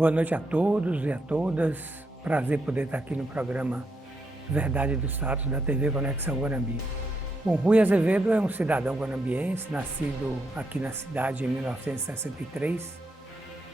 Boa noite a todos e a todas. Prazer poder estar aqui no programa Verdade dos Fatos da TV Conexão Guanambi. Bom, Rui Azevedo é um cidadão guanambiense, nascido aqui na cidade em 1963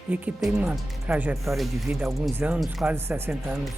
e que tem uma trajetória de vida, alguns anos, quase 60 anos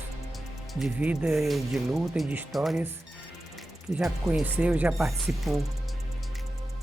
de vida, de luta e de histórias, que já conheceu e já participou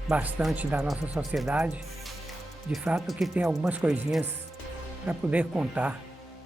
bastante da nossa sociedade. De fato que tem algumas coisinhas para poder contar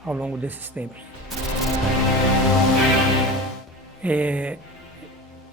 ao longo desses tempos.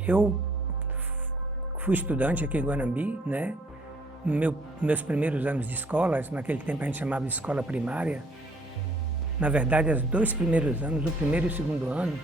Eu fui estudante aqui em Guanambi, né? Meus primeiros anos de escola, naquele tempo a gente chamava de escola primária. Na verdade, os 2 primeiros anos, o primeiro e o segundo ano,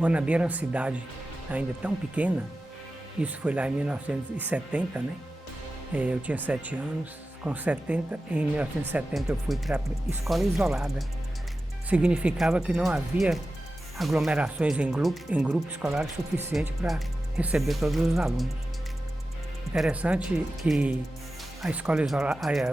Guanambi era uma cidade ainda tão pequena. Isso foi lá em 1970, né? Eu tinha 7 anos. Em 1970 eu fui para a escola isolada. Significava que não havia aglomerações em grupo escolar suficiente para receber todos os alunos. Interessante que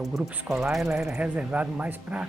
o grupo escolar era reservado mais para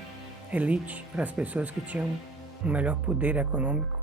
elite, para as pessoas que tinham um melhor poder econômico.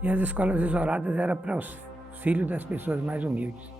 E as escolas isoladas eram para os filhos das pessoas mais humildes.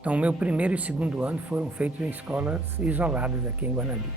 Então, o meu primeiro e segundo ano foram feitos em escolas isoladas aqui em Guanambi.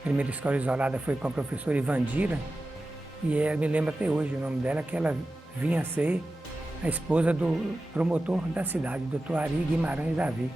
A primeira escola isolada foi com a professora Ivandira, e eu me lembro até hoje o nome dela, que ela vinha a ser a esposa do promotor da cidade, Dr. Ari Guimarães Davi.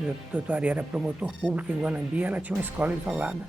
O Dr. Ari era promotor público em Guanambi, e ela tinha uma escola isolada,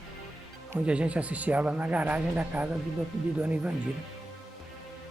onde a gente assistia aula na garagem da casa de Dona Ivandira.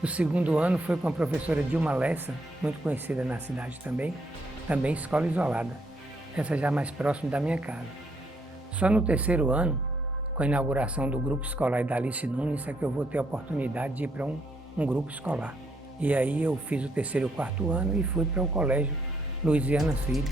O segundo ano foi com a professora Dilma Lessa, muito conhecida na cidade também escola isolada, essa já mais próximo da minha casa. Só no terceiro ano, com a inauguração do grupo escolar da Alice Nunes, é que eu vou ter a oportunidade de ir para um grupo escolar. E aí eu fiz o terceiro e o quarto ano e fui para o colégio Luiziana Filho,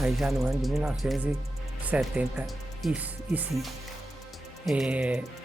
aí já no ano de 1975.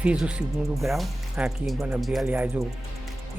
Fiz o segundo grau aqui em Guanambi, aliás, o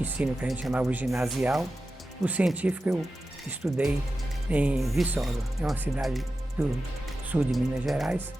ensino que a gente chamava de ginasial. O científico eu estudei em Viçosa, é uma cidade do sul de Minas Gerais.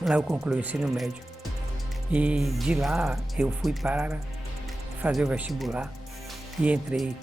Lá eu concluí o ensino médio. E de lá eu fui para fazer o vestibular e entrei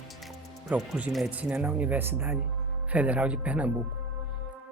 para o curso de medicina na Universidade Federal de Pernambuco.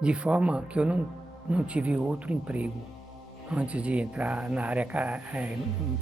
De forma que eu não tive outro emprego antes de entrar na área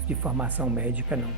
de formação médica, não.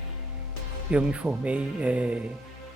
Eu me formei,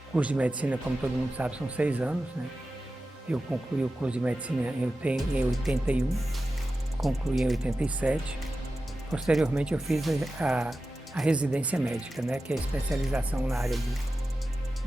curso de medicina, como todo mundo sabe, são 6 anos, né? Eu concluí o curso de medicina em 81, concluí em 87. Posteriormente eu fiz a residência médica, né? Que é a especialização na área de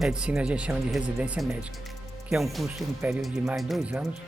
medicina, a gente chama de residência médica, que é um curso, um período de mais 2 anos.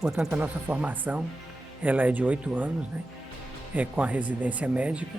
Portanto, a nossa formação, ela é de 8 anos, né? Com a residência médica,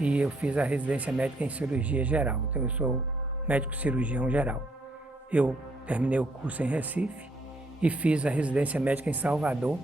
e eu fiz a residência médica em cirurgia geral, então eu sou médico cirurgião geral. Eu terminei o curso em Recife e fiz a residência médica em Salvador,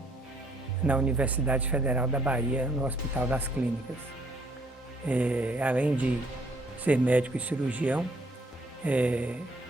na Universidade Federal da Bahia, no Hospital das Clínicas. Além de ser médico e cirurgião,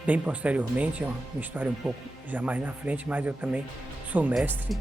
bem posteriormente, é uma história um pouco já mais na frente, mas eu também sou mestre.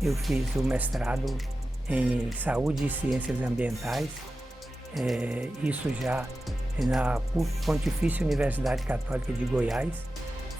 Eu fiz o mestrado em Saúde e Ciências Ambientais, isso já na Pontifícia Universidade Católica de Goiás,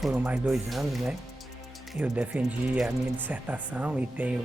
foram mais 2 anos, né? Eu defendi a minha dissertação e tenho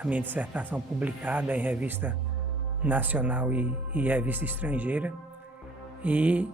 a minha dissertação publicada em revista nacional e revista estrangeira, e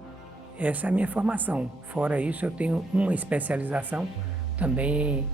essa é a minha formação. Fora isso, eu tenho uma especialização também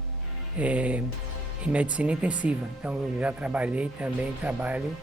em medicina intensiva, então eu já trabalhei, também trabalho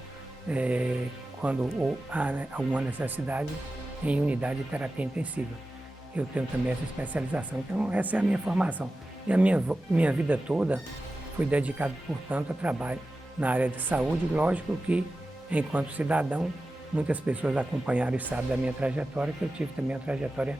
quando há alguma necessidade em unidade de terapia intensiva. Eu tenho também essa especialização, então essa é a minha formação. E a minha vida toda foi dedicada, portanto, a trabalho na área de saúde. Lógico que, enquanto cidadão, muitas pessoas acompanharam e sabem da minha trajetória, que eu tive também a trajetória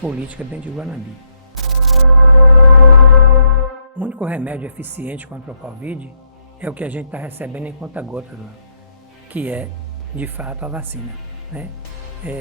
política dentro de Guanambi. O único remédio eficiente contra o Covid é o que a gente está recebendo em conta-gotas, que é, de fato, a vacina, né?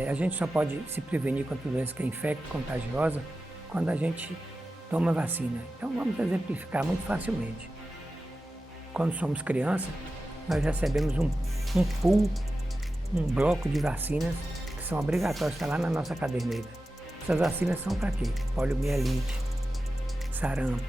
A gente só pode se prevenir contra doença que é infecto, contagiosa, quando a gente toma vacina. Então, vamos exemplificar muito facilmente. Quando somos crianças, nós recebemos um pool, um bloco de vacinas que são obrigatórias, está lá na nossa caderneta. Essas vacinas são para quê? Poliomielite, sarampo,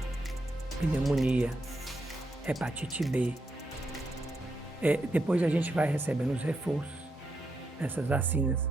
pneumonia, hepatite B. Depois a gente vai recebendo os reforços dessas vacinas,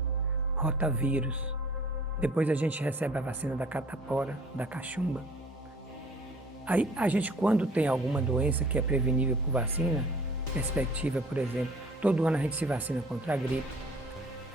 rotavírus. Depois a gente recebe a vacina da catapora, da cachumba. Aí a gente, quando tem alguma doença que é prevenível por vacina, perspectiva, por exemplo, todo ano a gente se vacina contra a gripe,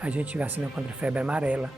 a gente vacina contra a febre amarela.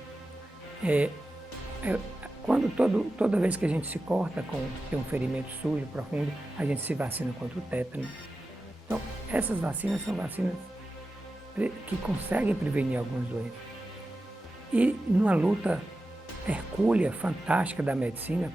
Toda vez que a gente se corta tem um ferimento sujo, profundo, a gente se vacina contra o tétano. Então, essas vacinas são vacinas que conseguem prevenir algumas doenças. E numa luta hercúlea, fantástica da medicina,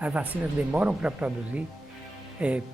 as vacinas demoram para produzir,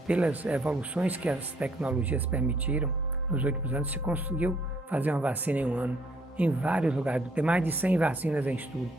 pelas evoluções que as tecnologias permitiram. Nos últimos anos se conseguiu fazer uma vacina em um ano, em vários lugares. Tem mais de 100 vacinas em estudo,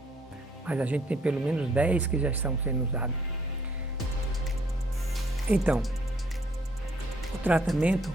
mas a gente tem pelo menos 10 que já estão sendo usadas. Então, o tratamento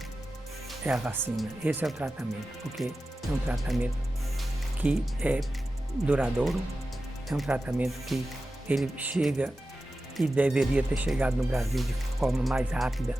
é a vacina. Esse é o tratamento, porque é um tratamento que é duradouro, é um tratamento que ele chega e deveria ter chegado no Brasil de forma mais rápida.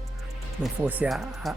Não fosse a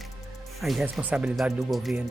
irresponsabilidade do governo,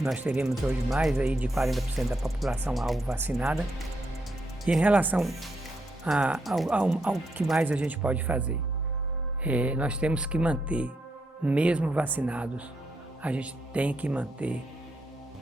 nós teríamos hoje mais aí de 40% da população alvo vacinada. E em relação ao que mais a gente pode fazer, nós temos que manter, mesmo vacinados, a gente tem que manter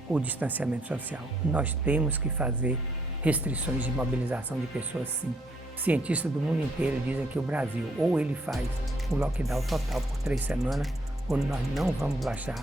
o distanciamento social. Nós temos que fazer restrições de mobilização de pessoas, sim. Cientistas do mundo inteiro dizem que o Brasil, ou ele faz um lockdown total por 3 semanas, ou nós não vamos baixar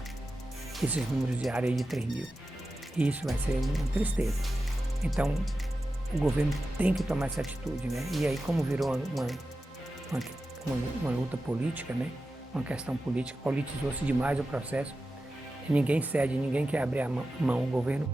esses números diários aí de 3 mil. E isso vai ser uma tristeza. Então, o governo tem que tomar essa atitude, né? E aí, como virou uma luta política, né? Uma questão política, politizou-se demais o processo, e ninguém cede, ninguém quer abrir a mão. O governo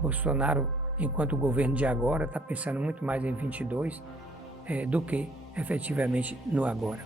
Bolsonaro, enquanto o governo de agora, está pensando muito mais em 22 do que efetivamente no agora.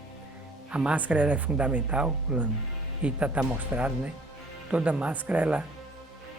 A máscara é fundamental, Lano, e está mostrado, né? Toda máscara,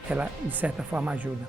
ela de certa forma ajuda.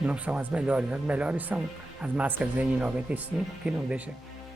Não são as melhores são as máscaras N95, que não deixa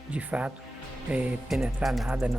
de fato penetrar nada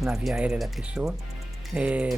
na via aérea da pessoa,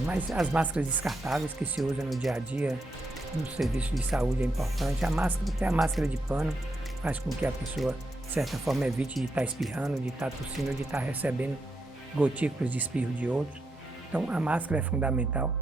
mas as máscaras descartáveis que se usam no dia a dia, no serviço de saúde é importante. Até a máscara de pano faz com que a pessoa, de certa forma, evite de estar espirrando, de estar tossindo, de estar recebendo gotículas de espirro de outros. Então, a máscara é fundamental.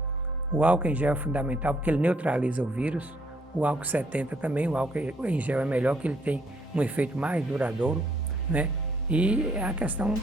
O álcool em gel é fundamental porque ele neutraliza o vírus. O álcool 70 também, o álcool em gel é melhor, que ele tem um efeito mais duradouro, né? E a questão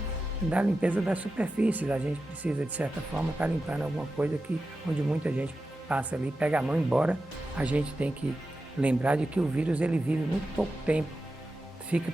da limpeza das superfícies. A gente precisa, de certa forma, estar limpando alguma coisa onde muita gente passa ali, pega a mão, embora a gente tem que lembrar de que o vírus ele vive muito pouco tempo,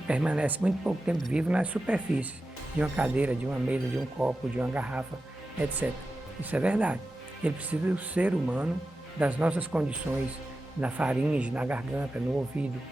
permanece muito pouco tempo vivo nas superfícies de uma cadeira, de uma mesa, de um copo, de uma garrafa, etc. Isso é verdade. Ele precisa do ser humano, das nossas condições, na faringe, na garganta, no ouvido,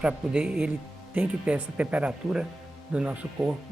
para poder, ele tem que ter essa temperatura do nosso corpo,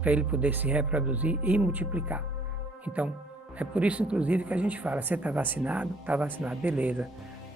para ele poder se reproduzir e multiplicar. Então, é por isso, inclusive, que a gente fala, você está vacinado, beleza,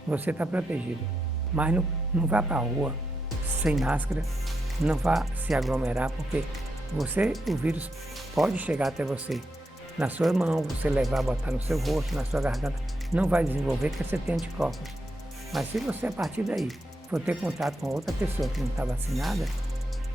você está protegido, mas não vá para a rua sem máscara, não vá se aglomerar, porque o vírus pode chegar até você na sua mão, você levar, botar no seu rosto, na sua garganta, não vai desenvolver porque você tem anticorpos. Mas se você, a partir daí, for ter contato com outra pessoa que não está vacinada,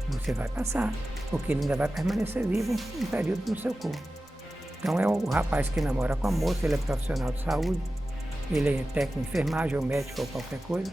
você vai passar, porque ele ainda vai permanecer vivo um período no seu corpo. Então é o rapaz que namora com a moça, ele é profissional de saúde, ele é técnico de enfermagem ou médico ou qualquer coisa,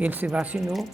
ele se vacinou,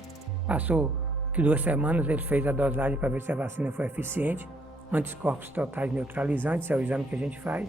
passou 2 semanas, ele fez a dosagem para ver se a vacina foi eficiente, anticorpos totais neutralizantes, é o exame que a gente faz,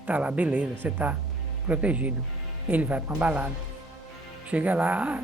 está lá, beleza, você está protegido. Ele vai para uma balada, chega lá,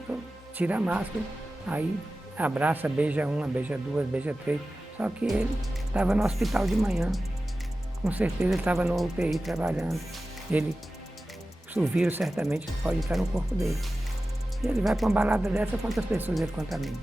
tira a máscara, aí abraça, beija uma, beija duas, beija três, só que ele estava no hospital de manhã, com certeza ele estava no UTI trabalhando, o vírus certamente pode estar no corpo dele. E ele vai para uma balada dessa, quantas pessoas ele contamina?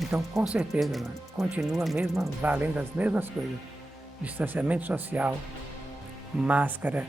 Então, com certeza, mano, continua mesmo valendo as mesmas coisas. Distanciamento social, máscara,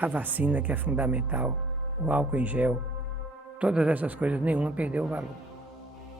a vacina, que é fundamental, o álcool em gel, todas essas coisas, nenhuma perdeu o valor.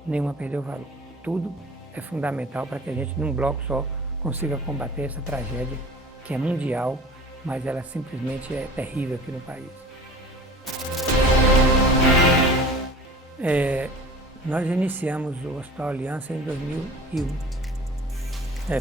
Nenhuma perdeu o valor. Tudo é fundamental para que a gente, num bloco só, consiga combater essa tragédia que é mundial, mas ela simplesmente é terrível aqui no país. Nós iniciamos o Hospital Aliança em 2001.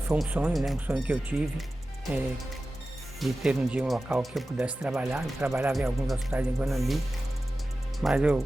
Foi um sonho, né? Um sonho que eu tive, de ter um dia um local que eu pudesse trabalhar. Eu trabalhava em alguns hospitais em Guanambi, mas eu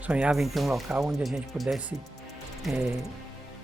sonhava em ter um local onde a gente pudesse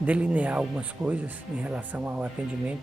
delinear algumas coisas em relação ao atendimento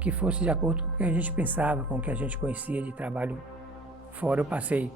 que fosse de acordo com o que a gente pensava, com o que a gente conhecia de trabalho fora. Eu passei,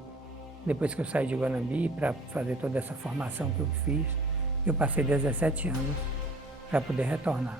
depois que eu saí de Guanambi, para fazer toda essa formação que eu fiz, eu passei 17 anos para poder retornar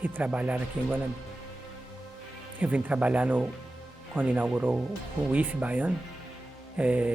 e trabalhar aqui em Guanambi. Eu vim trabalhar quando inaugurou o IFE Baiano,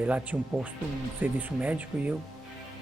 lá tinha um posto, um serviço médico, e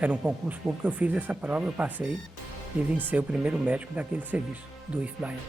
era um concurso público, eu fiz essa prova, eu passei e vim ser o primeiro médico daquele serviço, do IFE Baiano.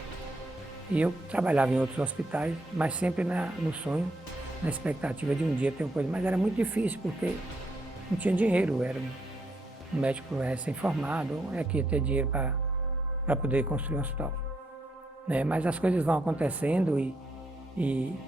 E eu trabalhava em outros hospitais, mas sempre no sonho, na expectativa de um dia ter uma coisa. Mas era muito difícil, porque não tinha dinheiro, era um médico recém-formado, que ia ter dinheiro para poder construir um hospital. Né? Mas as coisas vão acontecendo e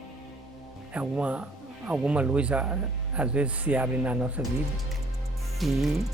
alguma luz às vezes se abre na nossa vida. E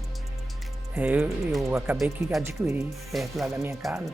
eu acabei que adquiri, perto lá da minha casa,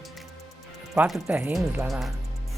4 terrenos lá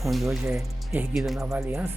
onde hoje é erguida Nova Aliança,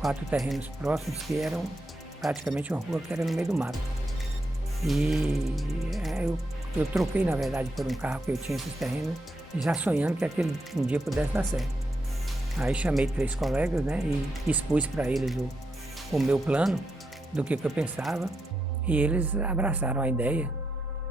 4 terrenos próximos que eram praticamente uma rua que era no meio do mato. E eu troquei, na verdade, por um carro que eu tinha esses terrenos, já sonhando que aquele um dia pudesse dar certo. Aí chamei 3 colegas, né, e expus para eles o meu plano, do que eu pensava, e eles abraçaram a ideia,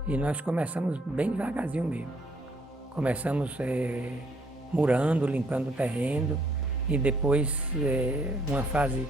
e nós começamos bem devagarzinho mesmo. Começamos murando, limpando o terreno, e depois, uma fase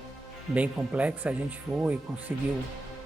bem complexa, a gente conseguiu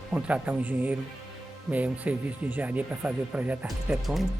contratar um engenheiro, um serviço de engenharia para fazer o projeto arquitetônico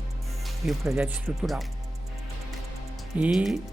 e o projeto estrutural. E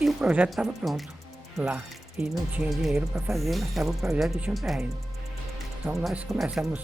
o projeto estava pronto lá, e não tinha dinheiro para fazer, mas estava o projeto e tinha um terreno. Então nós começamos,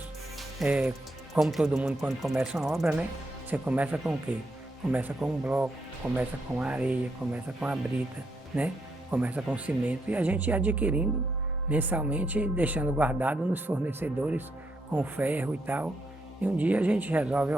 como todo mundo quando começa uma obra, né? Você começa com o quê? Começa com um bloco, começa com a areia, começa com a brita, né? Começa com cimento, e a gente ia adquirindo mensalmente, deixando guardado nos fornecedores com o ferro e tal. E um dia a gente resolve,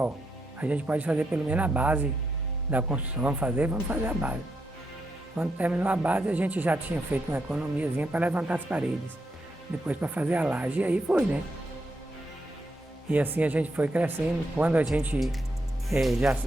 a gente pode fazer pelo menos a base da construção, vamos fazer a base. Quando terminou a base, a gente já tinha feito uma economiazinha para levantar as paredes, depois para fazer a laje, e aí foi, né? E assim a gente foi crescendo. Quando a gente,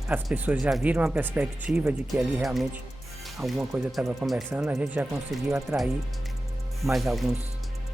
as pessoas já viram a perspectiva de que ali realmente alguma coisa estava começando, a gente já conseguiu atrair mais alguns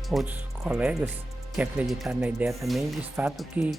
outros colegas que acreditaram na ideia também, de fato que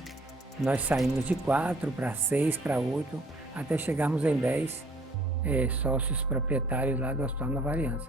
nós saímos de 4 para 6, para 8, até chegarmos em 10 sócios proprietários lá do Hospital Nova Aliança.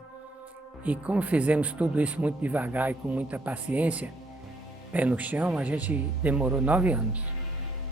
E como fizemos tudo isso muito devagar e com muita paciência, pé no chão, a gente demorou 9 anos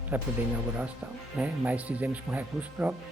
para poder inaugurar o hospital, né? Mas fizemos com recurso próprio.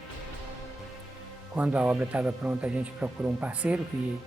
Quando a obra estava pronta, a gente procurou um parceiro, que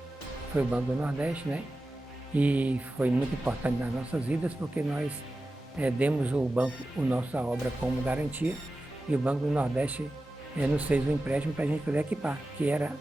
foi o Banco do Nordeste, né? E foi muito importante nas nossas vidas, porque nós demos a nossa obra como garantia, e o Banco do Nordeste nos fez um empréstimo para a gente poder equipar, que era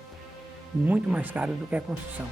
muito mais caro do que a construção,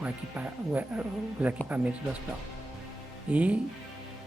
os equipamentos do hospital. E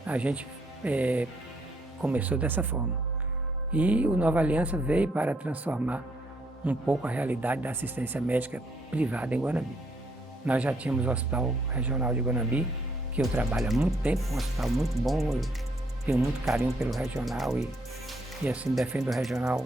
a gente começou dessa forma. E o Nova Aliança veio para transformar um pouco a realidade da assistência médica privada em Guanambi. Nós já tínhamos o Hospital Regional de Guanambi, que eu trabalho há muito tempo, um hospital muito bom, eu tenho muito carinho pelo regional e assim defendo o regional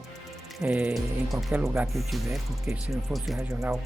em qualquer lugar que eu tiver, porque se não fosse o regional,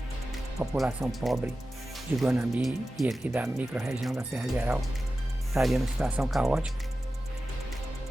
a população pobre de Guanambi e aqui da micro-região da Serra Geral estaria numa situação caótica.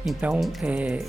Então,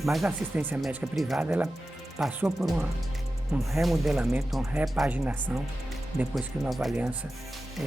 mas a assistência médica privada, ela passou por um remodelamento, uma repaginação, depois que o Nova Aliança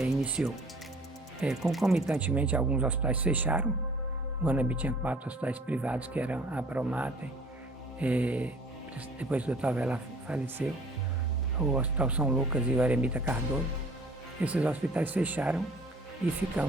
iniciou. Concomitantemente, alguns hospitais fecharam. Guanambi tinha 4 hospitais privados, que eram a Promater, depois que o Dr. Vela faleceu, o Hospital São Lucas e o Eremita Cardoso. Esses hospitais fecharam e ficou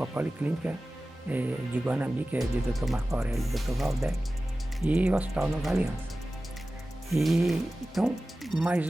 a Policlínica de Guanambi, que é de Dr. Marco Aurélio e Dr. Valdec, e o Hospital Nova Aliança. Então, mas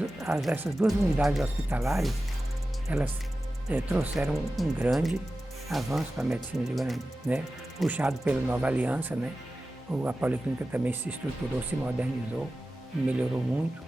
essas duas unidades hospitalares, elas trouxeram um grande avanço para a medicina de Guanambi, né? Puxado pela Nova Aliança, né? A Policlínica também se estruturou, se modernizou, melhorou muito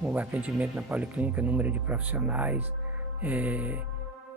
o atendimento na Policlínica, número de profissionais,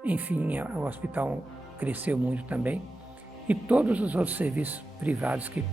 enfim, o hospital cresceu muito também. E todos os outros serviços privados que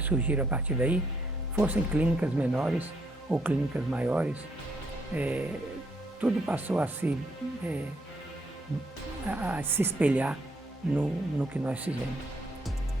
surgiram a partir daí, fossem clínicas menores ou clínicas maiores, tudo passou a se espelhar no que nós fizemos.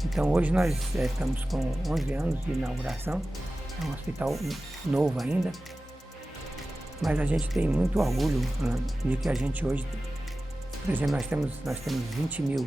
Então hoje nós estamos com 11 anos de inauguração, é um hospital novo ainda, mas a gente tem muito orgulho de que a gente hoje, por exemplo, nós temos 20 mil,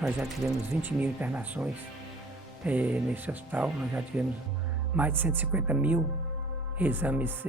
nós já tivemos 20 mil internações nesse hospital, nós já tivemos mais de 150 mil exames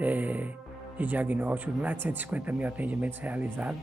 de diagnóstico, mais de 150 mil atendimentos realizados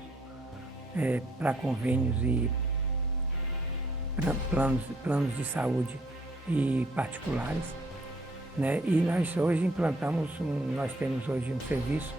para convênios e planos de saúde e particulares, né? E nós hoje nós temos hoje um serviço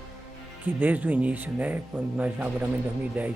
que desde o início, né, quando nós inauguramos em 2010,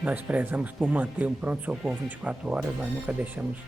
nós prezamos por manter um pronto-socorro 24 horas, nós nunca deixamos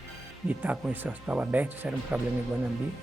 de estar com esse hospital aberto, isso era um problema em Guanambi.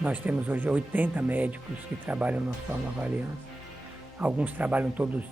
Nós temos hoje 80 médicos que trabalham no Hospital Nova Aliança. Alguns trabalham todos os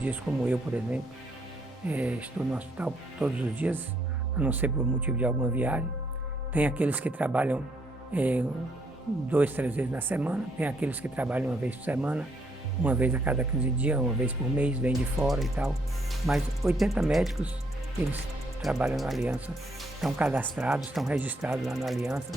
dias, como eu, por exemplo. Estou no hospital todos os dias, a não ser por motivo de alguma viagem. Tem aqueles que trabalham 2, 3 vezes na semana, tem aqueles que trabalham uma vez por semana, uma vez a cada 15 dias, uma vez por mês, vêm de fora e tal. Mas 80 médicos, eles trabalham na Aliança, estão cadastrados, estão registrados lá na Aliança,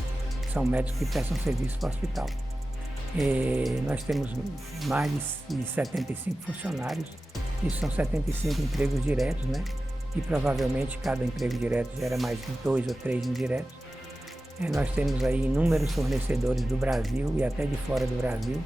são médicos que prestam serviço para o hospital. Nós temos mais de 75 funcionários, isso são 75 empregos diretos, né? E provavelmente cada emprego direto gera mais de 2 ou 3 indiretos. Nós temos aí inúmeros fornecedores do Brasil e até de fora do Brasil.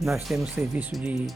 Nós temos serviço de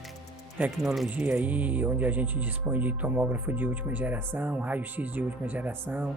tecnologia aí, onde a gente dispõe de tomógrafo de última geração, raio-x de última geração,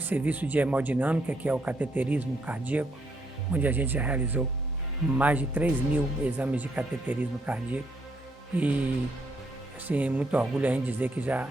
serviço de hemodinâmica, que é o cateterismo cardíaco, onde a gente já realizou mais de 3 mil exames de cateterismo cardíaco. E, assim, é muito orgulho a gente dizer que já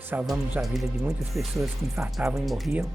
salvamos a vida de muitas pessoas que infartavam e morriam,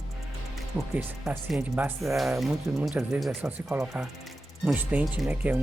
porque esse paciente muitas vezes é só se colocar um stent, né, que é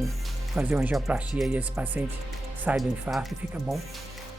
fazer uma angioplastia e esse paciente sai do infarto e fica bom.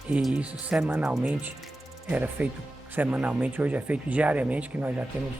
E isso semanalmente, era feito semanalmente, hoje é feito diariamente, que nós já temos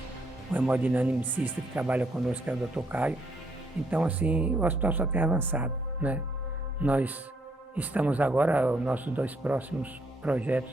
um hemodinamicista que trabalha conosco, que é o Dr. Caio. Então, assim, o hospital só tem avançado, né? Nós estamos agora, os nossos 2 próximos projetos,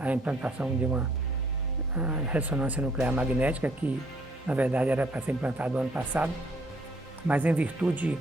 a implantação de uma ressonância nuclear magnética, que na verdade era para ser implantado ano passado, mas em virtude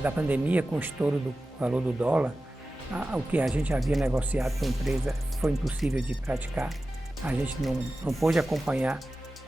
da pandemia, com o estouro do valor do dólar, o que a gente havia negociado com a empresa foi impossível de praticar. A gente não pôde acompanhar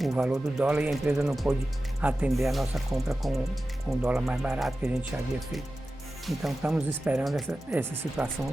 o valor do dólar e a empresa não pôde atender a nossa compra com o dólar mais barato que a gente já havia feito. Então estamos esperando essa situação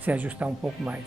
se ajustar um pouco mais.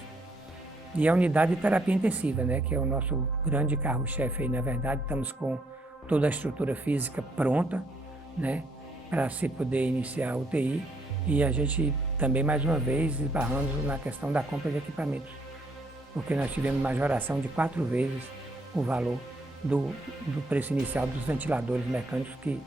E a unidade de terapia intensiva, né, que é o nosso grande carro-chefe aí, na verdade, estamos com toda a estrutura física pronta, né, para se poder iniciar a UTI, e a gente também, mais uma vez, esbarrando na questão da compra de equipamentos, porque nós tivemos majoração de 4 vezes o valor do preço inicial dos ventiladores mecânicos, que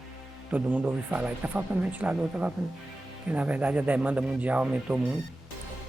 todo mundo ouve falar, e está faltando ventilador, está faltando, porque na verdade a demanda mundial aumentou muito,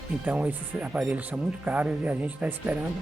então esses aparelhos são muito caros e a gente está esperando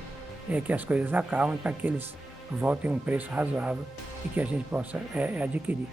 que as coisas acalmem para que eles voltem a um preço razoável e que a gente possa adquirir.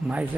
Mas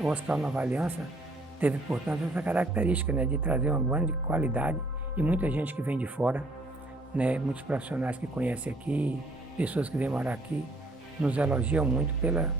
o Hospital Nova Aliança teve, portanto, essa característica, né, de trazer uma grande qualidade e muita gente que vem de fora, né, muitos profissionais que conhecem aqui, pessoas que vêm morar aqui, nos elogiam muito pela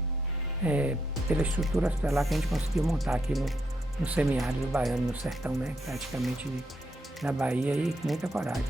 estrutura hospitalar que a gente conseguiu montar aqui no semiárido baiano, no sertão, né, praticamente na Bahia, e com muita coragem.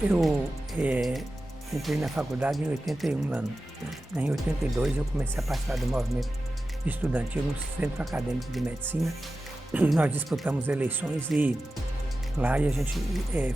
Eu entrei na faculdade em 81 anos. Em 82 eu comecei a participar do movimento estudantil no Centro Acadêmico de Medicina. Nós disputamos eleições e lá a gente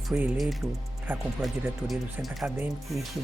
foi eleito para compor a diretoria do Centro Acadêmico. Isso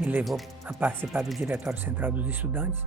me levou a participar do Diretório Central dos Estudantes,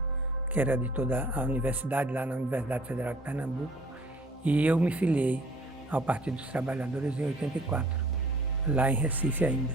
que era de toda a universidade, lá na Universidade Federal de Pernambuco. E eu me filiei ao Partido dos Trabalhadores em 84, lá em Recife ainda.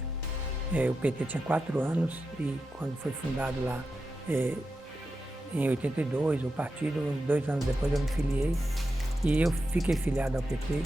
O PT tinha 4 anos e quando foi fundado lá em 82, o partido, 2 anos depois eu me filiei e eu fiquei filiado ao PT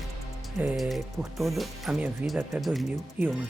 por toda a minha vida até 2011.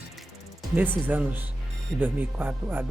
Nesses anos de 2004 a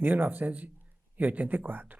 1984.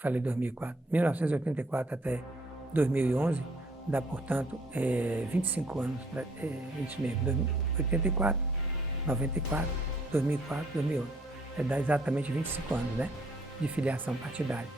Falei 2004. 1984 até 2011, dá, portanto, 25 anos, isso mesmo, 84, 94, 2004, 2011. Dá exatamente 25 anos, né, de filiação partidária.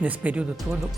Nesse período todo,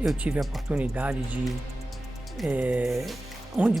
eu tive a oportunidade de, onde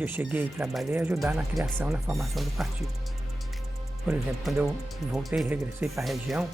eu cheguei e trabalhei, ajudar na criação, na formação do partido. Por exemplo, quando eu voltei e regressei para a região,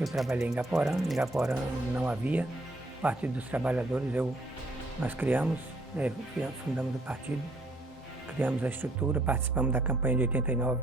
eu trabalhei em Gaporã não havia Partido dos Trabalhadores, nós criamos, fundamos o partido, criamos a estrutura, participamos da campanha de 89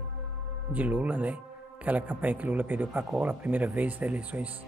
de Lula, né? Aquela campanha que Lula perdeu para Collor, a primeira vez das eleições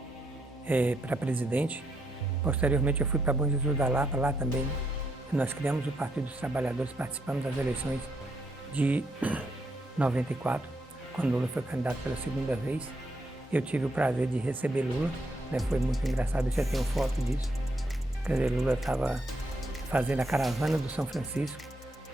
para presidente. Posteriormente eu fui para Bom Jesus da Lapa, lá também nós criamos o Partido dos Trabalhadores, participamos das eleições de 94, quando Lula foi candidato pela segunda vez. Eu tive o prazer de receber Lula, né? Foi muito engraçado, eu já tenho foto disso. Quer dizer, Lula estava fazendo a caravana do São Francisco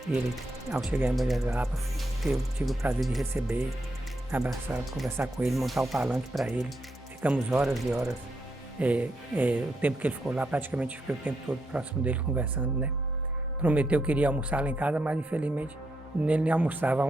e ele, ao chegar em Bom Jesus da Lapa, eu tive o prazer de receber, abraçar, conversar com ele, montar o palanque para ele. Ficamos horas e horas. O tempo que ele ficou lá, praticamente fiquei o tempo todo próximo dele conversando, né? Prometeu que iria almoçar lá em casa, mas infelizmente ele nem almoçava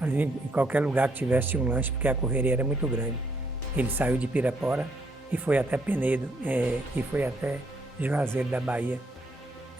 em qualquer lugar que tivesse um lanche, porque a correria era muito grande. Ele saiu de Pirapora e foi até Penedo, e foi até Juazeiro da Bahia,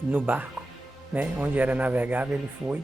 no barco, né? Onde era navegável, ele foi.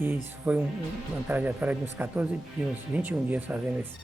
E isso foi uma trajetória de uns 21 dias fazendo isso.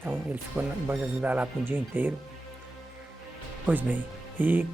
Então ele ficou em Bom Jesus da Lapa um dia inteiro. Pois bem, e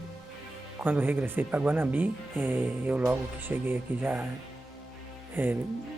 quando regressei para Guanambi, eu logo que cheguei aqui já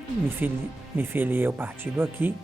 me filiei ao partido aqui,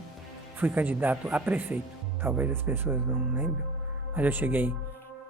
fui candidato a prefeito. Talvez as pessoas não lembram, mas eu cheguei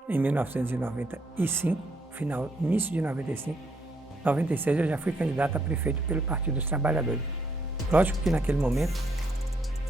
em 1995, início de 95, 96 eu já fui candidato a prefeito pelo Partido dos Trabalhadores. Lógico que naquele momento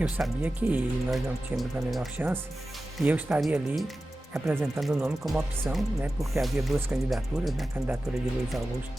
eu sabia que nós não tínhamos a menor chance e eu estaria ali apresentando o nome como opção, né, porque havia 2 candidaturas, né, a candidatura de Luiz Augusto,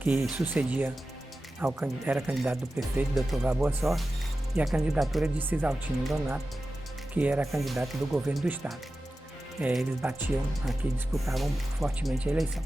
que sucedia era candidato do prefeito, Dr. Vá Boa Sorte, e a candidatura de Cisaltino Donato, que era candidato do governo do estado. Eles batiam aqui, disputavam fortemente a eleição.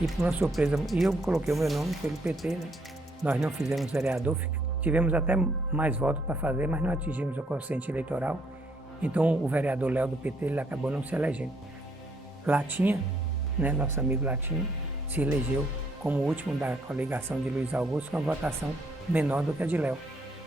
E por uma surpresa, eu coloquei o meu nome pelo PT, né? Nós não fizemos vereador, tivemos até mais votos para fazer, mas não atingimos o quociente eleitoral. Então o vereador Léo do PT, ele acabou não se elegendo. Latinha, né, nosso amigo Latinha, se elegeu como o último da coligação de Luiz Augusto, com uma votação menor do que a de Léo.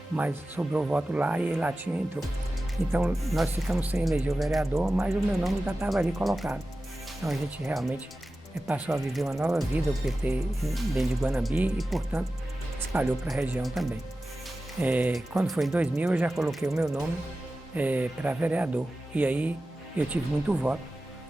Mas sobrou voto lá e Latinha entrou. Então nós ficamos sem eleger o vereador, mas o meu nome já estava ali colocado. Então a gente realmente passou a viver uma nova vida, o PT dentro de Guanambi, e portanto espalhou para a região também. Quando foi em 2000 eu já coloquei o meu nome para vereador, e aí eu tive muito voto,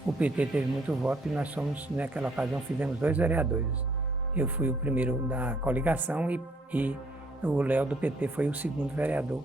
o PT teve muito voto e nós fomos, naquela ocasião, fizemos 2 vereadores. Eu fui o primeiro da coligação e o Léo do PT foi o segundo vereador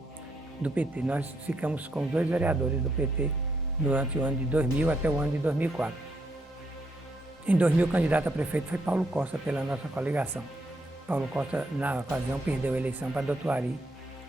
do PT. Nós ficamos com os 2 vereadores do PT durante o ano de 2000 até o ano de 2004. Em 2000, o candidato a prefeito foi Paulo Costa, pela nossa coligação. Paulo Costa, na ocasião, perdeu a eleição para Dr. Ari.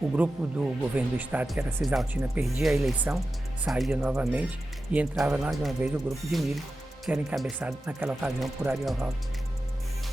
O grupo do governo do estado, que era Cisaltina, perdia a eleição, saía novamente e entrava mais uma vez o grupo de Nilo, que era encabeçado naquela ocasião por Ariovaldo.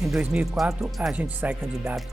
Em 2004, a gente sai candidato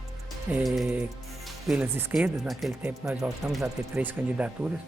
pelas esquerdas. Naquele tempo, nós voltamos a ter 3 candidaturas.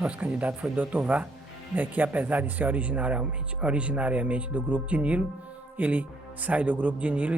Nosso candidato foi Dr. Vá, né, que apesar de ser originariamente do grupo de Nilo, ele sai do grupo de Nilo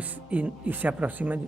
e se aproxima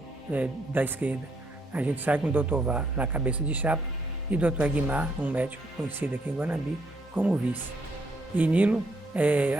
da esquerda. A gente sai com o Dr. Vá na cabeça de chapa e Dr. Aguimar, um médico conhecido aqui em Guanambi, como vice. E Nilo,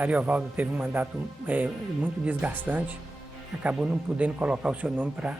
Ariovaldo teve um mandato muito desgastante, acabou não podendo colocar o seu nome para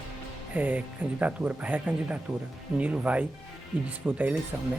candidatura, para recandidatura. Nilo vai e disputa a eleição, né?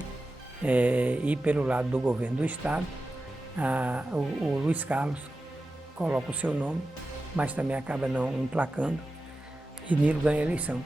E pelo lado do governo do estado, o Luiz Carlos coloca o seu nome, mas também acaba não emplacando, e Nilo ganha a eleição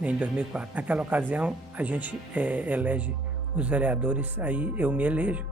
em 2004. Naquela ocasião, a gente elege os vereadores, aí eu me elejo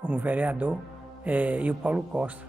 como vereador, e o Paulo Costa,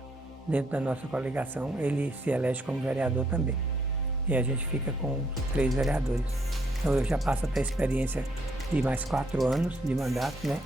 dentro da nossa coligação, ele se elege como vereador também. E a gente fica com 3 vereadores. Então eu já passo até a experiência de mais 4 anos de mandato, né?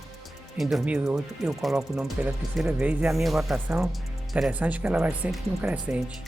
Em 2008 eu coloco o nome pela 3ª vez e a minha votação, interessante que ela vai sempre num crescente.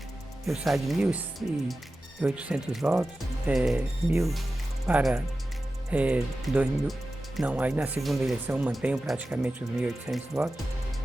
Eu saio de 1.800 votos, 1.000 para 2.000, não, aí na segunda eleição mantenho praticamente os 1.800 votos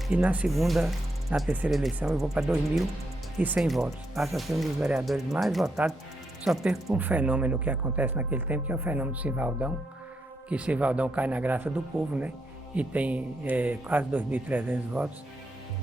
e na 3ª eleição eu vou para 2.100 votos. Passo a ser um dos vereadores mais votados, só perco com um fenômeno que acontece naquele tempo, que é o fenômeno de Simvaldão, que Simvaldão cai na graça do povo, né? E tem quase 2.300 votos.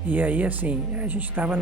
E aí, assim, a gente estava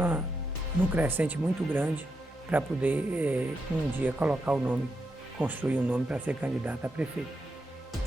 num crescente muito grande para poder, um dia, colocar o nome, construir um nome para ser candidato a prefeito.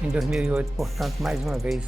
Em 2008, portanto, mais uma vez,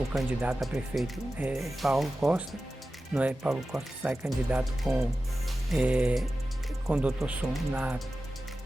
o candidato a prefeito é Paulo Costa. Não é? Paulo Costa sai candidato com o Dr. Som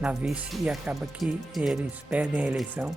na vice e acaba que eles perdem a eleição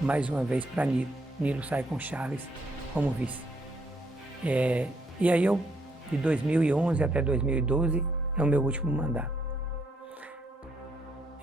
mais uma vez para Nilo. Nilo sai com Charles como vice. E aí de 2011 até 2012, é o meu último mandato.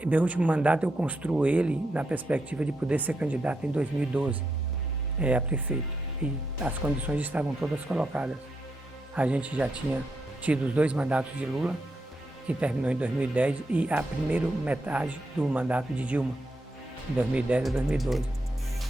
Meu último mandato eu construo ele na perspectiva de poder ser candidato em 2012 a prefeito. E as condições estavam todas colocadas. A gente já tinha tido os 2 mandatos de Lula, que terminou em 2010, e a primeira metade do mandato de Dilma, de 2010 a 2012.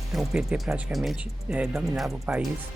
Então o PT praticamente dominava o país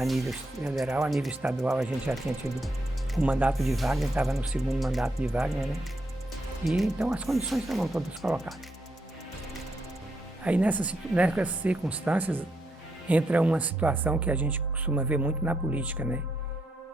a nível federal, a nível estadual a gente já tinha tido o mandato de Wagner, estava no 2º mandato de Wagner, né? E então as condições estavam todas colocadas. Aí nessas circunstâncias entra uma situação que a gente costuma ver muito na política, né?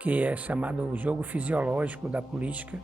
Que é chamado o jogo fisiológico da política,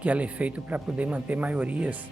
que ela é feito para poder manter maiorias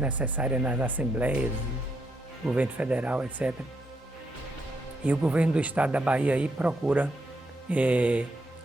necessárias nas assembleias, governo federal, etc. E o governo do estado da Bahia aí procura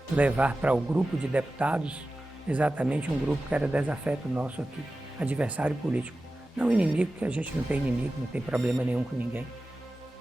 levar para o grupo de deputados exatamente um grupo que era desafeto nosso aqui, adversário político. Não inimigo, porque a gente não tem inimigo, não tem problema nenhum com ninguém,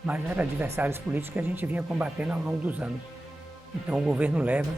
mas eram adversários políticos que a gente vinha combatendo ao longo dos anos. Então o governo leva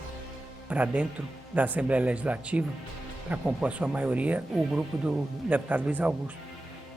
para dentro da Assembleia Legislativa, para compor a sua maioria, o grupo do deputado Luiz Augusto.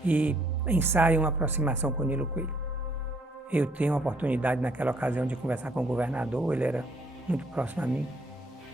E ensaia uma aproximação com Nilo Coelho. Eu tenho a oportunidade naquela ocasião de conversar com o governador, ele era muito próximo a mim,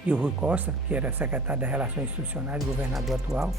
e o Rui Costa, que era secretário das Relações Institucionais do governador atual,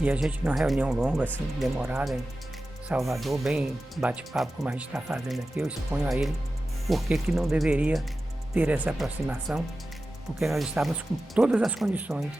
e a gente numa reunião longa, assim, demorada, em Salvador, bem bate-papo como a gente está fazendo aqui, eu exponho a ele por que não deveria ter essa aproximação, porque nós estávamos com todas as condições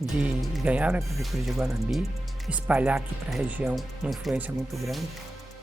de ganhar a Prefeitura de Guanambi, espalhar aqui para a região uma influência muito grande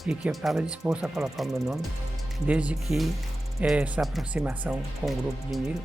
e que eu estava disposto a colocar o meu nome, desde que essa aproximação com o grupo de Nilo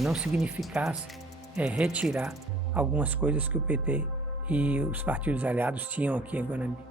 não significasse retirar algumas coisas que o PT e os partidos aliados tinham aqui em Guanambi.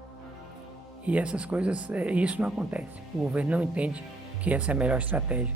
E essas coisas, isso não acontece. O governo não entende que essa é a melhor estratégia.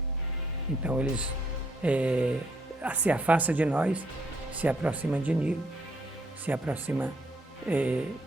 Então eles se afastam de nós, se aproximam de Nilo, se aproxima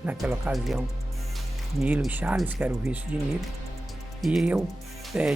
naquela ocasião Nilo e Charles, que era o vice de Nilo, e eu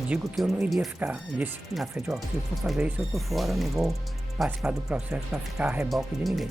digo que eu não iria ficar, disse na frente, se eu for fazer isso eu estou fora, não vou participar do processo para ficar a reboque de ninguém.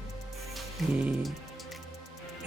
E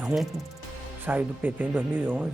rompo, saio do PT em 2011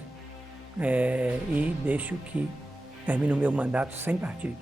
e deixo que termine o meu mandato sem partido.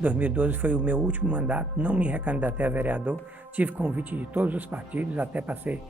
2012 foi o meu último mandato, não me recandidatei a vereador, tive convite de todos os partidos, até para ser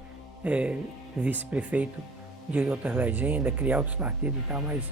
vice-prefeito de outras legendas, criar outros partidos e tal, mas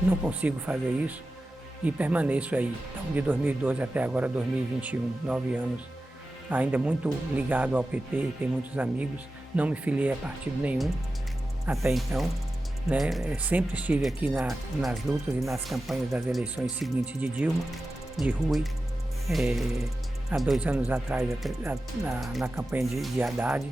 não consigo fazer isso e permaneço aí. Então, de 2012 até agora, 2021, 9 anos, ainda muito ligado ao PT, tenho muitos amigos, não me filiei a partido nenhum até então né? Sempre estive aqui nas lutas e nas campanhas das eleições seguintes de Dilma, de Rui, há 2 anos atrás na campanha de Haddad,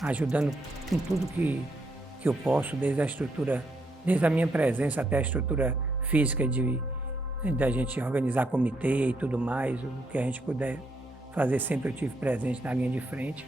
ajudando em tudo que eu posso, desde a estrutura, desde a minha presença até a estrutura física da gente organizar comitê e tudo mais, o que a gente puder fazer, sempre eu tive presente na linha de frente.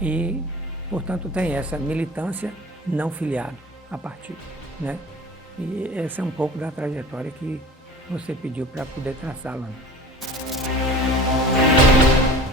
E, portanto, tem essa militância não filiado a partido, né? E essa é um pouco da trajetória que você pediu para poder traçá-la.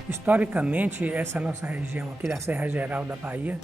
Historicamente, essa nossa região aqui da Serra Geral da Bahia,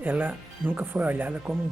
ela nunca foi olhada como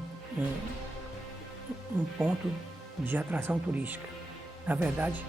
um ponto de atração turística. Na verdade,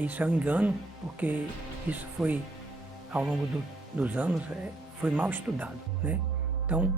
isso é um engano, porque isso foi, ao longo dos anos, foi mal estudado, né? Então,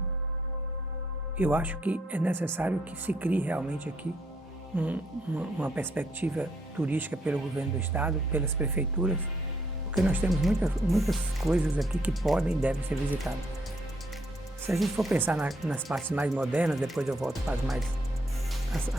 eu acho que é necessário que se crie realmente aqui uma perspectiva turística pelo governo do estado, pelas prefeituras, porque nós temos muitas coisas aqui que podem e devem ser visitadas. Se a gente for pensar nas partes mais modernas, depois eu volto para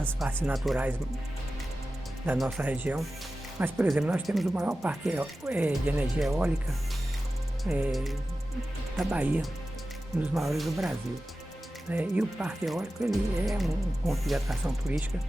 as partes naturais da nossa região, mas, por exemplo, nós temos o maior parque de energia eólica da Bahia, um dos maiores do Brasil. E o parque eólico ele é um ponto de atração turística,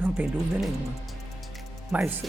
não tem dúvida nenhuma. Mas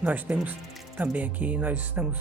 nós temos também aqui, nós estamos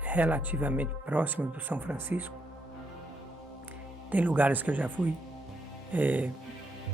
relativamente próximos do São Francisco. Tem lugares que eu já fui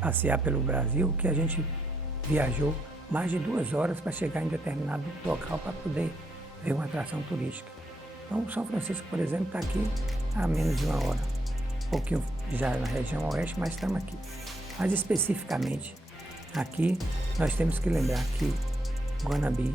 passear pelo Brasil, que a gente viajou mais de 2 horas para chegar em determinado local para poder ver uma atração turística. Então, o São Francisco, por exemplo, está aqui a menos de 1 hora. Um pouquinho já na região oeste, mas estamos aqui. Mais especificamente, aqui nós temos que lembrar que Guanabi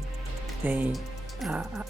tem a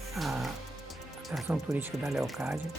atração turística da Leocádia,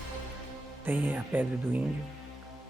tem a Pedra do Índio,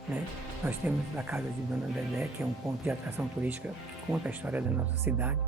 né? Nós temos a Casa de Dona Dedé, que é um ponto de atração turística que conta a história da nossa cidade.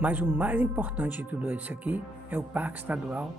Mas o mais importante de tudo isso aqui é o Parque Estadual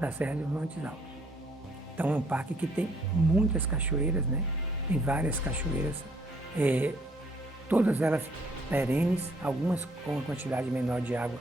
da Serra dos Montes Altos. Então é um parque que tem muitas cachoeiras, né? Tem várias cachoeiras, todas elas perenes, algumas com uma quantidade menor de água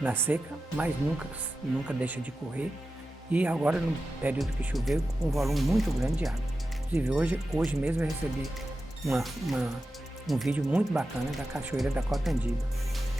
na seca, mas nunca deixa de correr. E agora, no período que choveu, com um volume muito grande de água. Inclusive, hoje mesmo eu recebi um vídeo muito bacana da Cachoeira da Cotandiba.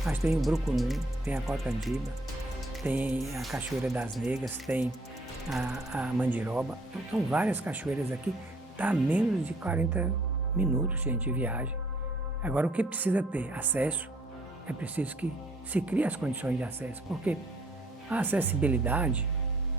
Mas tem o Brucunum, tem a Cotandiba, tem a Cachoeira das Negras, tem a Mandiroba. Então, são várias cachoeiras aqui, está a menos de 40 minutos, gente, de viagem. Agora, o que precisa ter? Acesso. É preciso que se crie as condições de acesso, porque a acessibilidade,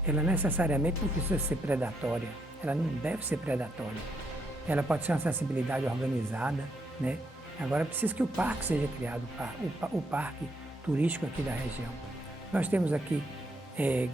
ela necessariamente não precisa ser predatória, ela não deve ser predatória. Ela pode ser uma acessibilidade organizada, né? Agora, precisa que o parque seja criado, o parque turístico aqui da região. Nós temos aqui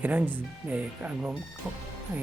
grandes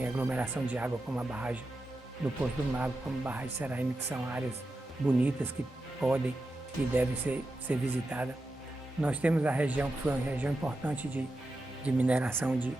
aglomeração de água, como a barragem do Poço do Mago, como a barragem de Seraíme, que são áreas bonitas que podem e devem ser visitadas. Nós temos a região, que foi uma região importante de mineração de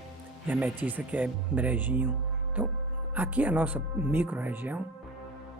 ametista, que é Brejinho. Então, aqui a nossa micro-região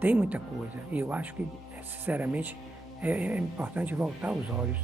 tem muita coisa. E eu acho que, sinceramente, é importante voltar os olhos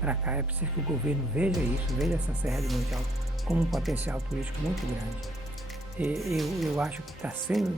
para cá. É preciso que o governo veja isso, veja essa Serra de Monte Alto como um potencial turístico muito grande. Eu acho que está sendo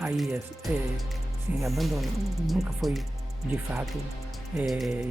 aí assim, abandonado, nunca foi de fato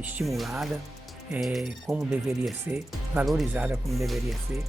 estimulada como deveria ser, valorizada como deveria ser.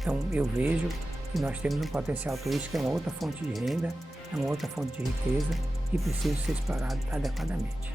Então eu vejo que nós temos um potencial turístico, é uma outra fonte de renda, é uma outra fonte de riqueza e precisa ser explorado adequadamente.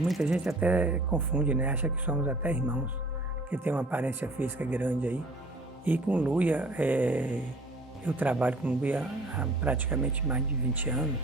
Muita gente até confunde, né? Acha que somos até irmãos, que tem uma aparência física grande aí. E com Luia, eu trabalho com Luia há praticamente mais de 20 anos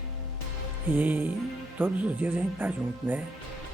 e todos os dias a gente está junto, né?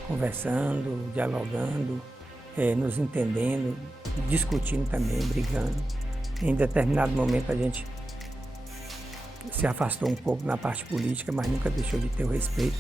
Conversando, dialogando, nos entendendo, discutindo também, brigando. Em determinado momento a gente se afastou um pouco na parte política, mas nunca deixou de ter o respeito,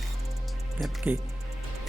né? Porque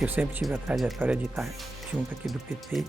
eu sempre tive a trajetória de estar junto aqui do PT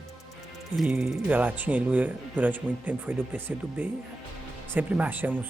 e a Latinha e Luia durante muito tempo foi do PCdoB. Sempre marchamos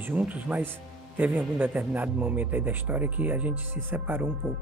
juntos, mas teve algum determinado momento aí da história que a gente se separou um pouco,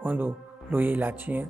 quando Luia e Latinha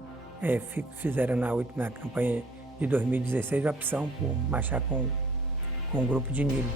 fizeram na campanha de 2016 a opção por marchar com o grupo de Nilo.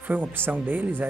Foi uma opção deles,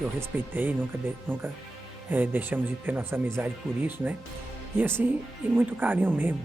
eu respeitei, nunca deixamos de ter nossa amizade por isso, né? E assim, e muito carinho mesmo.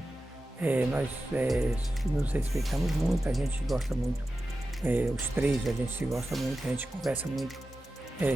Nós nos respeitamos muito, a gente gosta muito, os três, a gente se gosta muito, a gente conversa muito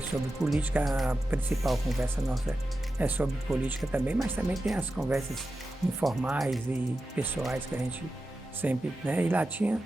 sobre política. A principal conversa nossa é sobre política também, mas também tem as conversas informais e pessoais que a gente sempre, né? E Latinha,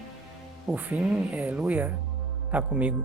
por fim, Luia está comigo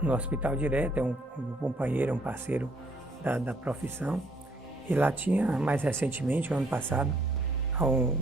no hospital direto, é um companheiro, é um parceiro da profissão. E Latinha, mais recentemente, no ano passado, ao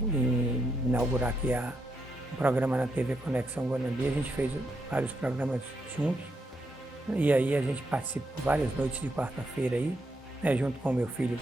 inaugurar aqui um programa na TV Conexão Guanambi, a gente fez vários programas juntos. E aí a gente participou várias noites de quarta-feira aí, né, junto com o meu filho,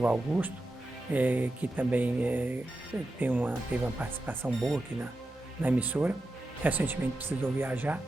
o Augusto, que também teve uma participação boa aqui na emissora. Recentemente precisou viajar.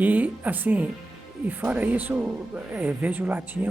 E assim, e fora isso, vejo o Latinha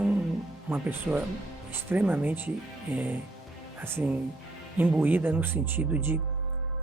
uma pessoa extremamente assim, imbuída no sentido de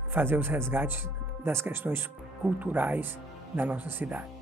fazer os resgates das questões culturais da nossa cidade.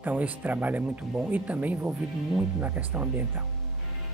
Então esse trabalho é muito bom e também envolvido muito na questão ambiental.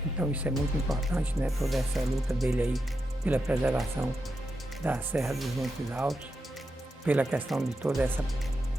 Então isso é muito importante, né? Toda essa luta dele aí pela preservação da Serra dos Montes Altos, pela questão de toda essa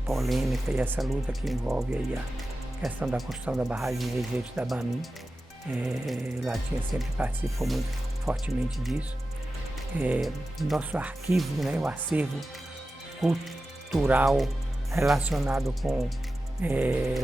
polêmica e essa luta que envolve aí a questão da construção da barragem de rejeitos da Bamin. Latinha sempre participou muito fortemente disso. Nosso arquivo, né, o acervo cultural relacionado com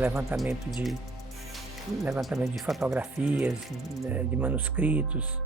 levantamento de fotografias, de manuscritos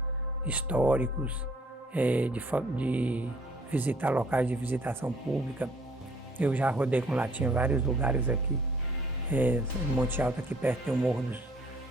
históricos, de visitar locais de visitação pública. Eu já rodei com Latinha vários lugares aqui. Monte Alto, aqui perto, tem o Morro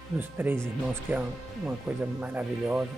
dos Três Irmãos, que é uma coisa maravilhosa.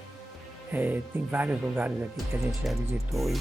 Tem vários lugares aqui que a gente já visitou.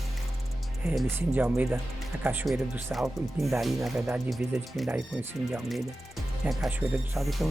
Licínio de Almeida, a Cachoeira do Salto, e Pindaí, na verdade, divisa de Pindaí com Licínio de Almeida, tem a Cachoeira do Salto. Então,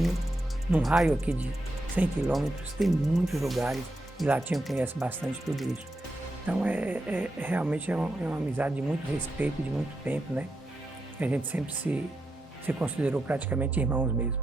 num raio aqui de 100 quilômetros, tem muitos lugares, e Latinha conhece bastante tudo isso. Então, realmente é uma amizade de muito respeito, de muito tempo, né? A gente sempre se considerou praticamente irmãos mesmo.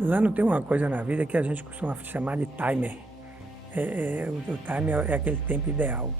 Lano tem uma coisa na vida que a gente costuma chamar de timer. O timer é aquele tempo ideal.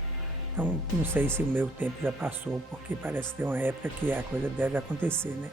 Então, não sei se o meu tempo já passou, porque parece ter uma época que a coisa deve acontecer, né?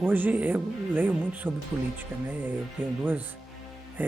Hoje eu leio muito sobre política, né? Eu tenho duas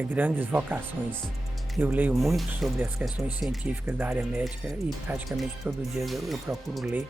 grandes vocações. Eu leio muito sobre as questões científicas da área médica e praticamente todo dia eu procuro ler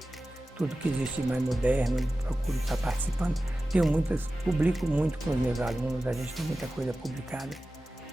tudo que existe mais moderno, procuro estar participando. Publico muito com os meus alunos, a gente tem muita coisa publicada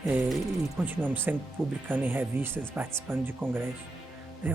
e continuamos sempre publicando em revistas, participando de congressos.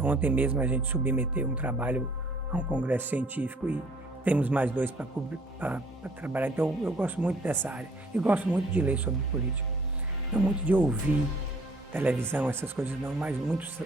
Ontem mesmo a gente submeteu um trabalho a um congresso científico e temos mais 2 para trabalhar. Então eu gosto muito dessa área e gosto muito de ler sobre política. Não muito de ouvir televisão, essas coisas não, mas muitos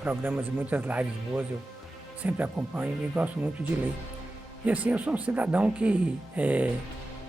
programas e muitas lives boas eu sempre acompanho e gosto muito de ler. E assim, eu sou um cidadão que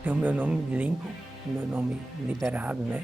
tem o meu nome limpo, o meu nome liberado, né?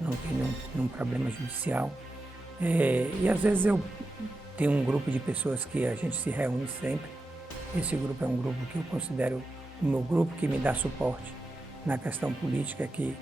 Não tem nenhum problema judicial. E às vezes eu tenho um grupo de pessoas que a gente se reúne sempre. Esse grupo é um grupo que eu considero o meu grupo que me dá suporte na questão política, que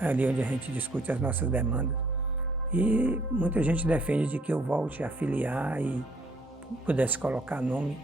é ali onde a gente discute as nossas demandas. E muita gente defende de que eu volte a filiar e pudesse colocar nome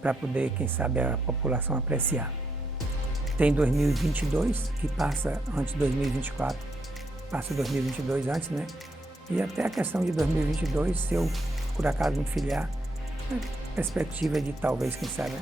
para poder, quem sabe, a população apreciar. Tem 2022, que passa antes de 2024, passa 2022 antes, né? E até a questão de 2022, se eu, por acaso, me filiar, a perspectiva de talvez, quem sabe,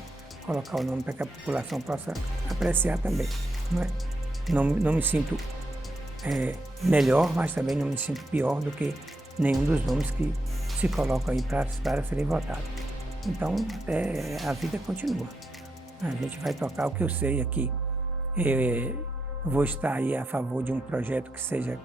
colocar o nome para que a população possa apreciar também, não é? Não me sinto melhor, mas também não me sinto pior do que nenhum dos nomes que se colocam aí para serem votados. Então, a vida continua. A gente vai tocar. O que eu sei aqui. Vou estar aí a favor de um projeto que seja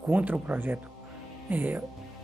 contra o projeto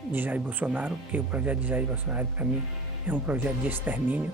de Jair Bolsonaro, porque o projeto de Jair Bolsonaro, para mim, é um projeto de extermínio.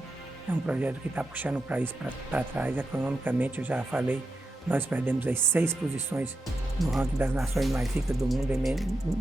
é um projeto que está puxando o país para trás. Economicamente, eu já falei, nós perdemos as 6 posições no ranking das nações mais ricas do mundo em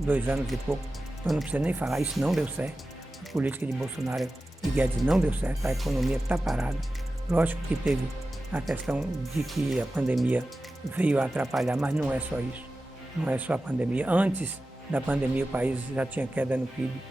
2 anos e pouco. Então não precisa nem falar, isso não deu certo. A política de Bolsonaro e Guedes não deu certo, a economia está parada. Lógico que teve a questão de que a pandemia veio a atrapalhar, mas não é só isso, não é só a pandemia. Antes da pandemia o país já tinha queda no PIB.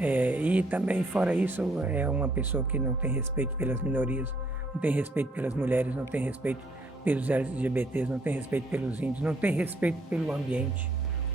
E também, fora isso, é uma pessoa que não tem respeito pelas minorias, não tem respeito pelas mulheres, não tem respeito pelos LGBTs, não tem respeito pelos índios, não tem respeito pelo ambiente.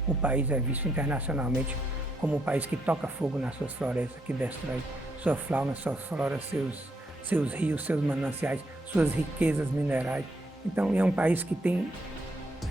O país é visto internacionalmente como um país que toca fogo nas suas florestas, que destrói sua fauna, sua flora, seus rios, seus mananciais, suas riquezas minerais. Então é um país que tem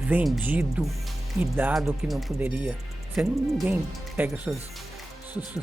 vendido e dado o que não poderia. Ninguém pega suas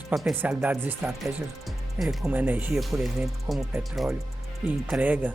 potencialidades estratégicas, como energia, por exemplo, como petróleo, e entrega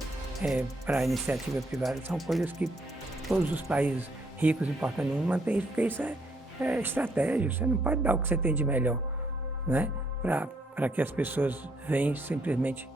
para a iniciativa privada. São coisas que todos os países ricos e importantes no mundo mantêm isso, porque isso é estratégia. Você não pode dar o que você tem de melhor, né? Para que as pessoas venham simplesmente,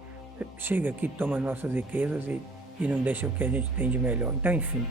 chega aqui, toma nossas riquezas e não deixa o que a gente tem de melhor. Então, enfim,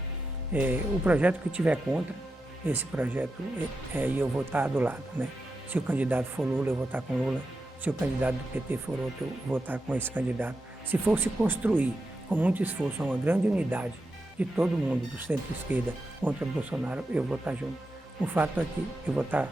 o projeto que tiver contra, esse projeto, eu vou estar do lado, né? Se o candidato for Lula, eu vou estar com Lula. Se o candidato do PT for outro, eu vou estar com esse candidato. Se for se construir com muito esforço uma grande unidade de todo mundo, do centro-esquerda, contra Bolsonaro, eu vou estar junto. O fato é que eu vou estar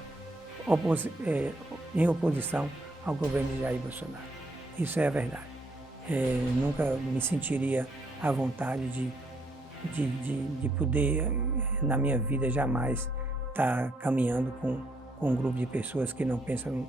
em oposição ao governo de Jair Bolsonaro. Isso é a verdade. Nunca me sentiria à vontade de poder, na minha vida, jamais estar caminhando com um grupo de pessoas que não pensam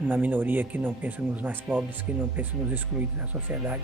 na minoria, que não pensam nos mais pobres, que não pensam nos excluídos da sociedade,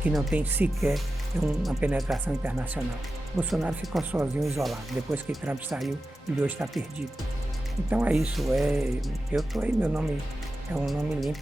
que não tem sequer uma penetração internacional. Bolsonaro ficou sozinho, isolado, depois que Trump saiu, ele hoje está perdido. Então é isso, eu estou aí, meu nome é um nome limpo,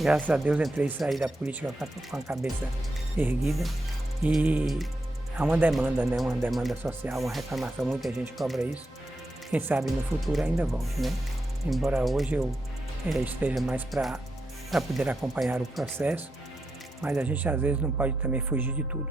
graças a Deus entrei e saí da política com a cabeça erguida, e há uma demanda, né, uma demanda social, uma reclamação, muita gente cobra isso. Quem sabe no futuro ainda volte, né? Embora hoje eu esteja mais para poder acompanhar o processo, mas a gente às vezes não pode também fugir de tudo.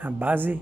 A base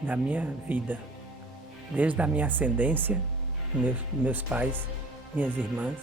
da minha vida, desde a minha ascendência, meus pais, minhas irmãs,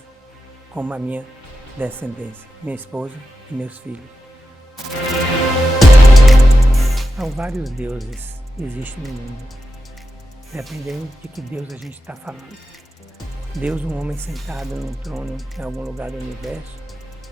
como a minha descendência, minha esposa e meus filhos. São vários deuses que existem no mundo, dependendo de que Deus a gente está falando. Deus, um homem sentado num trono em algum lugar do universo,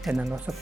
é na nossa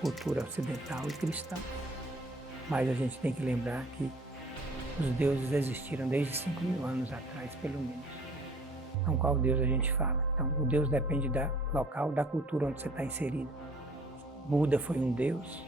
cultura ocidental e cristã. Mas a gente tem que lembrar que os deuses existiram desde 5.000 anos atrás, pelo menos. Então, qual Deus a gente fala? Então, o Deus depende do local, da cultura onde você está inserido. Buda foi um Deus,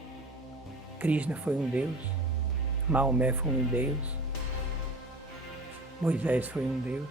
Krishna foi um Deus, Maomé foi um Deus, Moisés foi um Deus,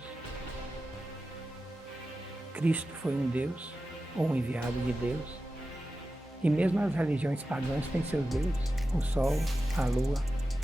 Cristo foi um Deus, ou um enviado de Deus. E mesmo as religiões pagãs têm seus deuses, o sol, a lua,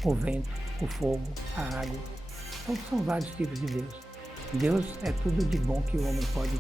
o vento, o fogo, a água. Então são vários tipos de Deus. Deus é tudo de bom que o homem pode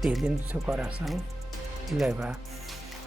ter dentro do seu coração e levar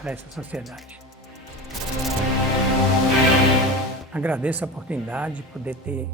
para essa sociedade. Agradeço a oportunidade de poder ter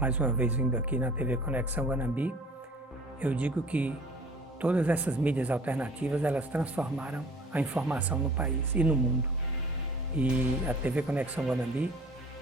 mais uma vez vindo aqui na TV Conexão Guanambi. Eu digo que todas essas mídias alternativas, elas transformaram a informação no país e no mundo. E a TV Conexão Guanambi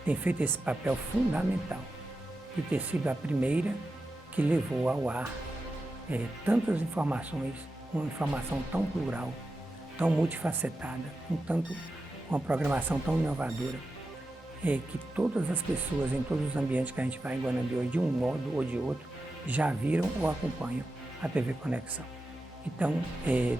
tem feito esse papel fundamental de ter sido a primeira que levou ao ar tantas informações, uma informação tão plural, tão multifacetada, com uma programação tão inovadora, que todas as pessoas em todos os ambientes que a gente vai em Guanambi hoje, de um modo ou de outro, já viram ou acompanham a TV Conexão. Então,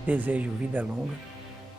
desejo vida longa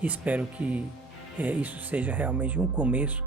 e espero que isso seja realmente um começo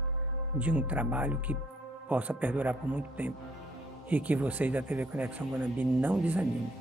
de um trabalho que possa perdurar por muito tempo e que vocês da TV Conexão Guanambi não desanimem.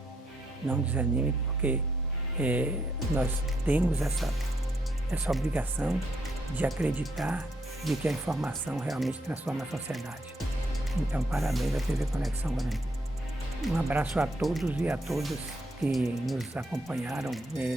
Não desanimem, porque nós temos essa obrigação de acreditar de que a informação realmente transforma a sociedade. Então, parabéns à TV Conexão Guanambi. Um abraço a todos e a todas que nos acompanharam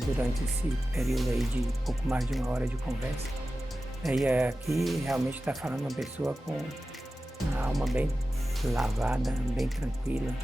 durante esse período aí de pouco mais de 1 hora de conversa. E aqui realmente está falando uma pessoa com uma alma bem lavada, bem tranquila,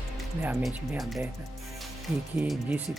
a mente bem aberta, e que disse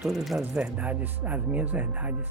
todas as verdades, as minhas verdades,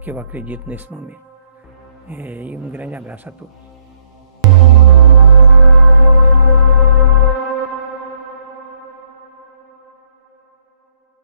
que eu acredito nesse momento. E um grande abraço a todos.